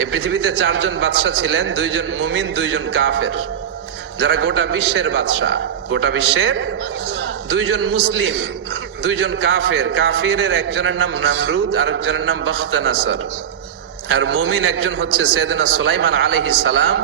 এই পৃথিবীতে 4 জন বাদশা ছিলেন, 2 জন মুমিন, 2 জন কাফের, যারা গোটা বিশ্বের বাদশা। গোটা বিশ্বের 2 জন মুসলিম, 2 জন কাফের। কাফিরের একজনের নাম নামরুদ, আরেকজনের নাম বাখতানাসর। আর মুমিন একজন হচ্ছে সাইয়েদনা সুলাইমান আলাইহিস সালাম,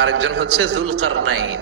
আরেকজন হচ্ছে যুলকারনাইন।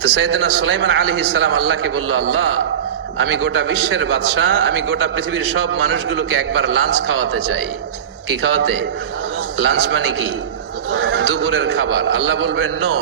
তো সাইয়েদনা সুলাইমান আলাইহিস সালাম আল্লাহকে বলল, আল্লাহ আমি গোটা বিশ্বের বাদশা, আমি গোটা পৃথিবীর সব মানুষগুলোকে একবার লাঞ্চ খাওয়াতে চাই। কি খাওয়াতে? লাঞ্চ মানে কি? দুপুরের খাবার। আল্লাহ বলবেন নো।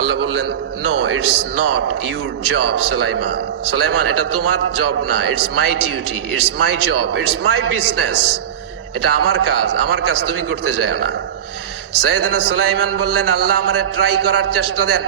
আল্লাহ বললেন no, it's not your job Sulaiman. Sulaiman এটা তোমার জব না, it's my duty, it's my job, it's my business. এটা আমার কাজ, আমার কাজ তুমি করতে যাও না। সাইয়েদনা সুলাইমান বললেন, আল্লাহ আমারে ট্রাই করার চেষ্টা দেন,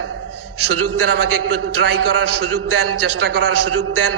সুযোগ দেন, আমাকে একটু ট্রাই করার সুযোগ দেন, চেষ্টা করার সুযোগ দেন।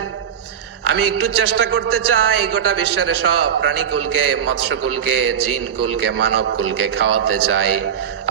আমি একটু চেষ্টা করতে চাই গোটা বিশ্বের সব প্রাণীকুলকে, মৎস্যকুলকে, জিনকুলকে, মানবকুলকে খাওয়াতে চাই।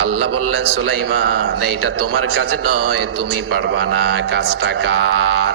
আল্লাহ বললেন, সুলাইমান এইটা তোমার কাজ নয়, তুমি পারবা না, কাজটা কার?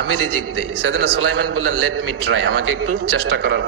আমি রিজিক দেই। সাইয়েদনা সুলাইমান বললেন, লেট মি ট্রাই, আমাকে একটু চেষ্টা করার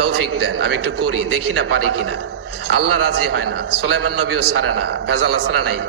তৌফিক দেন, আমি একটু করি, দেখি না পারি কিনা। আল্লাহ রাজি হয় না, সুলাইমান নবীও ছাড়ে না। ভেজাল আছে না নাই?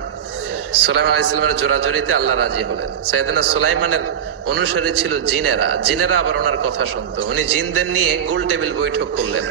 সুলাইমান আলাইহিস সালামের জোরাজোরিতে আল্লাহ রাজি হলেন। সাইয়েদনা সুলাইমানের অনুসারী ছিল জিনেরা। জিনেরা আবার ওনার কথা শুনতো। উনি জিনদের নিয়ে গোল টেবিল বৈঠক করলেন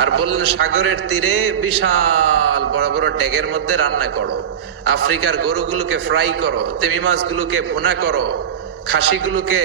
আর বললেন, সাগরের তীরে বিশাল বড় বড় ডেগের মধ্যে রান্না করো, আফ্রিকার গরুগুলোকে ফ্রাই করো, তেমি মাছগুলোকে ভুনা করো, খাসিগুলোকে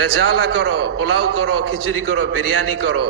রেজালা করো, পোলাও করো, খিচুড়ি করো, বিরিয়ানি করো,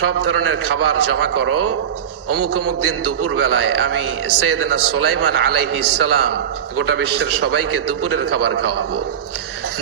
সব ধরনের খাবার জমা করো। অমুক অমুক দিন দুপুর বেলায় আমি সাইয়েদনা সুলাইমান আলাইহিস সালাম গোটা বিশ্বের সবাইকে দুপুরের খাবার খাওয়াবো।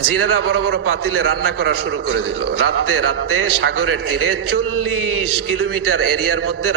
জিনেরা বড় বড় পাতিলে রান্না করা শুরু করে দিল। রাতে রাতে সাগরের তীরে 40 কিলোমিটার এরিয়ার মধ্যে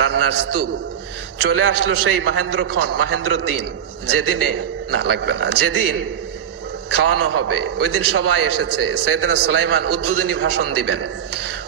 রান্নার স্তূপ। চলে আসলো সেই মাহেন্দ্র দিন, যেদিনে না লাগবে না, যেদিন খাওয়ানো হবে ওই দিন সবাই এসেছে। সাইয়েদনা সুলাইমান উদ্বোধনী ভাষণ দিবেন।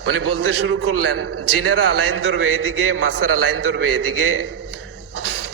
উনি বলতে শুরু করলেন, জিনেরা লাইন ধরবে এদিকে, মাছেরা লাইন ধরবে এদিকে,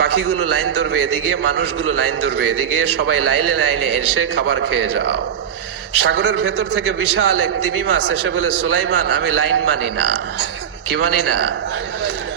পাখিগুলো লাইন ধরবে এদিকে, মানুষগুলো লাইন ধরবে এদিকে, সবাই লাইনে লাইনে এসে খাবার খেয়ে যাও। সাগরের ভেতর থেকে বিশাল এক তিমি মাছ এসে বলে, সুলাইমান আমি লাইন মানি না। কি মানি না?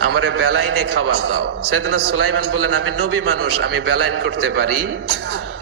আমারে বেলাইনে খাবার দাও। সাইয়েদনা সুলাইমান বলেন, আমি নবী মানুষ, আমি বেলাইন করতে পারি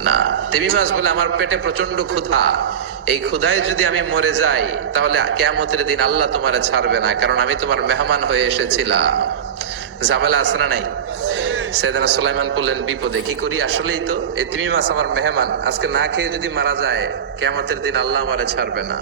না। তিমি মাছ বলে, আমার পেটে প্রচন্ড ক্ষুধা, এই ক্ষুধায় যদি আমি মরে যাই তাহলে কিয়ামতের দিন আল্লাহ তোমারে ছাড়বে না, কারণ আমি তোমার মেহমান হয়ে এসেছিলাম। ঝামেলা আছে না নাই? সাইয়েদনা সুলাইমান বললেন, বিপদে কি করি? আসলেই তো এই তিমি মাছ আমার মেহমান, আজকে না খেয়ে যদি মারা যায় কিয়ামতের দিন আল্লাহ আমারে ছাড়বে না।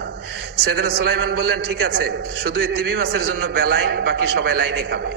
সাইয়েদনা সুলাইমান বললেন, ঠিক আছে, শুধু এই তিমি মাছের জন্য বেলাইন, বাকি সবাই লাইনে খাবে।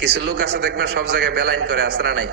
কিছু লোক আছে দেখবেন সব জায়গায় বেলাইন করে, আছে না নাই?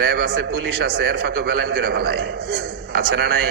র্যাব আছে, পুলিশ আছে, এর ফাঁকে বেলাইন করে ফেলায়, আছে না নাই?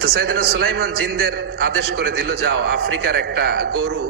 তো সাইয়েদনা সুলাইমান জিনদের আদেশ করে দিল, যাও আফ্রিকার একটা গরু,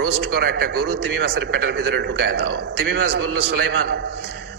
রোস্ট করা একটা গরু তিমি মাছের পেটের ভিতরে ঢুকায় দাও। তিমি মাছ বলল, সুলাইমান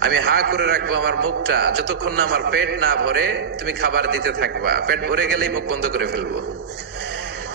আমি হা করে রাখবো আমার মুখটা, যতক্ষণ না আমার পেট না ভরে তুমি খাবার দিতে থাকবা, পেট ভরে গেলেই মুখ বন্ধ করে ফেলবো।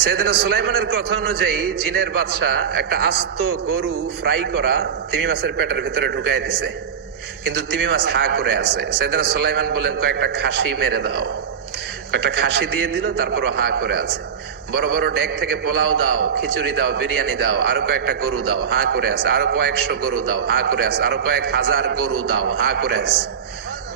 সাইয়েদনা সুলাইমানের কথা অনুযায়ী জিনের বাদশা একটা আস্ত গরু ফ্রাই করা তিমি মাছের পেটের ভিতরে ঢুকাই দিছে, কিন্তু তিমি মাছ হা করে আছে। সাইয়েদনা সুলাইমান বলেন, কয়েকটা খাসি মেরে দাও। একটা খাসি দিয়ে দিল, তারপরও হা করে আছে। বড় বড় ডেক থেকে পোলাও দাও, খিচুড়ি দাও, বিরিয়ানি দাও, আরো কয়েকটা গরু দাও, হা করে আছে। আরো কয়েকশো গরু দাও, হা করে আছে। আরো কয়েক হাজার গরু দাও, হা করে আছে।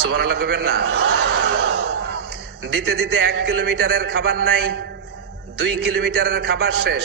সুবহানাল্লাহ কইবেন না? দিতে দিতে 1 কিলোমিটারের খাবার নাই, 2 কিলোমিটারের খাবার শেষ,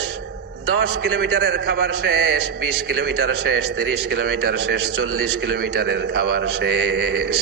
10 কিলোমিটারের খাবার শেষ, 20 কিলোমিটার শেষ, 30 কিলোমিটার শেষ, 40 কিলোমিটারের খাবার শেষ।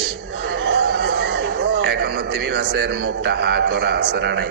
এখনো তিমি মাছের মুখটা হা করা আছে না নাই?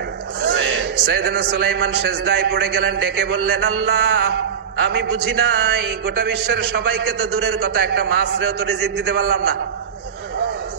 সাইয়েদনা সুলাইমান সেজদায় পড়ে গেলেন, ডেকে বললেন, আল্লাহ আমি বুঝি নাই, গোটা বিশ্বের সবাইকে তো দূরের কথা, একটা মাছরেও তো রিজিক দিতে পারলাম না।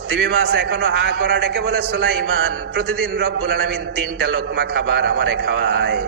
তিমি মাছ এখনো হা করা, ডেকে বলে, সুলাইমান প্রতিদিন রব্বুল আলামিন 3টা লোকমা খাবার আমারে খাওয়ায়,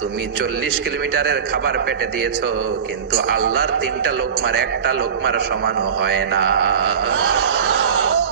তুমি 40 কিলোমিটারের খাবার পেটে দিয়েছো, কিন্তু আল্লাহর 3টা লোকমার একটা লোকমার সমানও হয় না।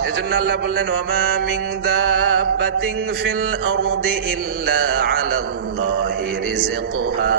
এজন্য আল্লাহ বললেন, ওয়ামা মিন দাব্বাতিন ফিল আরদি ইল্লা আলাল্লাহি রিজকুহা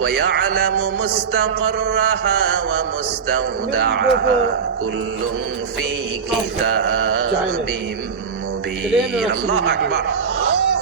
ওয়া ইয়ালামু মুস্তাকাররাহা ওয়া মুস্তাওদাআহা কুল্লুন ফি কিতাবিম মুবিন। আল্লাহু আকবার।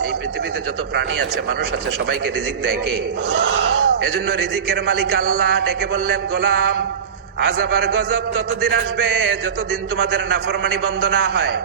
এই পৃথিবীতে যত প্রাণী আছে, মানুষ আছে, সবাইকে রিজিক দেয় কে? এজন্য রিজিকের মালিক আল্লাহ ডেকে বললেন, গোলাম আযাব আর গজব ততদিন আসবে যতদিন তোমাদের নাফরমানি বন্ধ না হয়।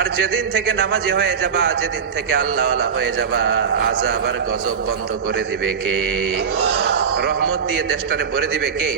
আর যেদিন থেকে নামাজি হয়ে যাবা, যেদিন থেকে আল্লাহওয়ালা হয়ে যাবা, আযাব আর গজব বন্ধ করে দিবে কে? রহমত দিয়ে দেশটারে ভরে দিবে কে?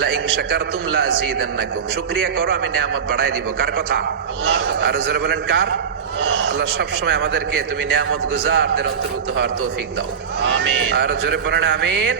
লা ইন শাকারতুম লা আযীদান্নাকুম। শুকরিয়া করো, আমি নিয়ামত বাড়াই দিব। কার কথা? আর জোরে বলেন কার? আল্লাহ সব সময় আমাদেরকে তুমি নিয়ামত গুজারদের অন্তর্ভুক্ত হওয়ার তৌফিক দাও, আমিন। আর জোরে পড়েন আমিন।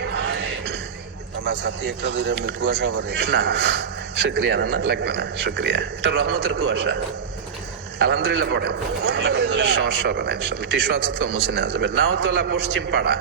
আমার সাথী একটা দুইটা কুয়াশা করে না, শুকরিয়া না, লাগবে না শুকরিয়া, এটা রহমতের কুয়াশা। আলহামদুলিল্লাহ পড়েন, সমস্যা হবে না ইনশাআল্লাহ। টিস্যু আছে তো, মুছে নেওয়া যাবে। নাওতলা পশ্চিম পাড়া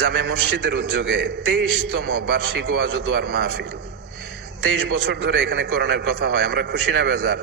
জামে মসজিদের উদ্যোগে 23তম বার্ষিক ওয়াজ ও দোয়ার মাহফিল। 23 বছর ধরে এখানে কোরআনের কথা হয়। আমরা খুশি না বেজার?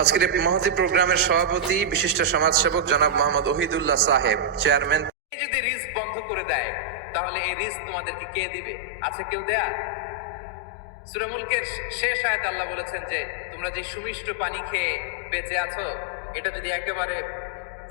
আজকের এই মহতি প্রোগ্রামের সভাপতি বিশিষ্ট সমাজসেবক জনাব মোহাম্মদ ওহিদুল্লাহ সাহেব, চেয়ারম্যান। যদি রিস্ক বন্ধ করে দেয় তাহলে এই রিস্ক তোমাদেরকে কে দিবে? আছে কেউ দেয়া? সূরা মুলকের শেষ আয়াতে আল্লাহ বলেছেন যে তোমরা যে সুমিষ্ট পানি খেয়ে বেঁচে আছো, এটা যদি একেবারে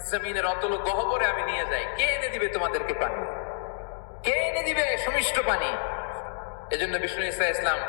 জমিনের অতল গহ্বরে আমি নিয়ে যাই, কে এনে দিবে তোমাদেরকে পানি? কে এনে দিবে সুমিষ্ট পানি? এজন্য বিষ্ণু ঈসা ইসলাম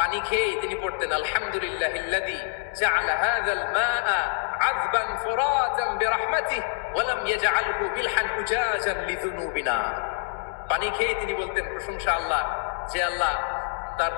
পানি খেয়ে তিনি পড়তেন, আলহামদুলিল্লাহিল্লাযী জাআলা হাযাল মাআ আযবান ফুরাতান বিরহমাতিহি ওয়া লাম ইয়াজআলহু মিলহান উজাজান লিযুনুবিনা। পানি খেয়ে তিনি বলতেন, প্রশংসা আল্লাহ, যে আল্লাহ তার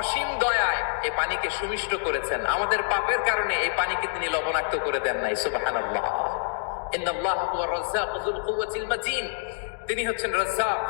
অসীম দয়ায় এই পানিকে সুমিষ্ট করেছেন, আমাদের পাপের কারণে এই পানিকে তিনি লবণাক্ত করে দেন নাই। সুবহানাল্লাহ। ইন্নাল্লাহা হুয়া রাজ্জাকু যুল কুওয়াতিল মাতিন। তিনি হচ্ছেন রাজ্জাক।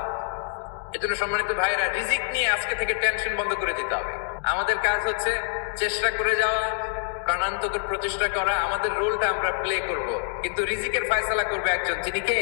এজন্য সম্মানিত ভাইরা, রিজিক নিয়ে আজকে থেকে টেনশন বন্ধ করে দিতে হবে। আমাদের কাজ হচ্ছে চেষ্টা করে যাওয়া, প্রাণান্তকর প্রচেষ্টা করা, আমাদের রোলটা আমরা প্লে করব, কিন্তু রিজিকের ফয়সালা করবে একজন, যিনি কে?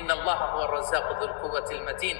ইন্নাল্লাহা হুয়া রাজ্জাকু যুল কুওয়াতিল মাতিন।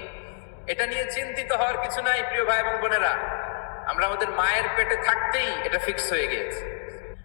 এটা নিয়ে চিন্তিত হওয়ার কিছু নাই প্রিয় ভাই এবং বোনেরা। আমরা আমাদের মায়ের পেটে থাকতেই এটা ফিক্স হয়ে গিয়েছে।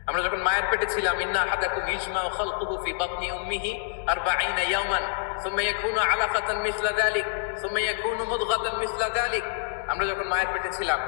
আমরা যখন মায়ের পেটে ছিলাম, ইন্না আহাদাকুম ইজমাউ খালকুহু ফি বাতনি উম্মিহি 40 ইয়াওমান সুম্মা ইয়াকুনু আলাকাতান মিসলা যালিক সুম্মা ইয়াকুনু মুদগাতান মিসলা যালিক। আমরা যখন মায়ের পেটে ছিলাম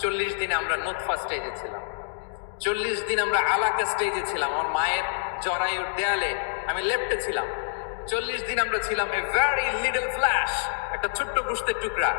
40 দিন আমরা নুতফা স্টেজে ছিলাম, 40 দিন আমরা আলাকা স্টেজে ছিলাম। আমার মায়ের জরায়ুর দেয়ালে আমি লেপ্টে ছিলাম। 40 দিন আমরা ছিলাম এ ভেরি লিটল ফ্ল্যাশ, একটা ছোট্ট গোশতের টুকরা।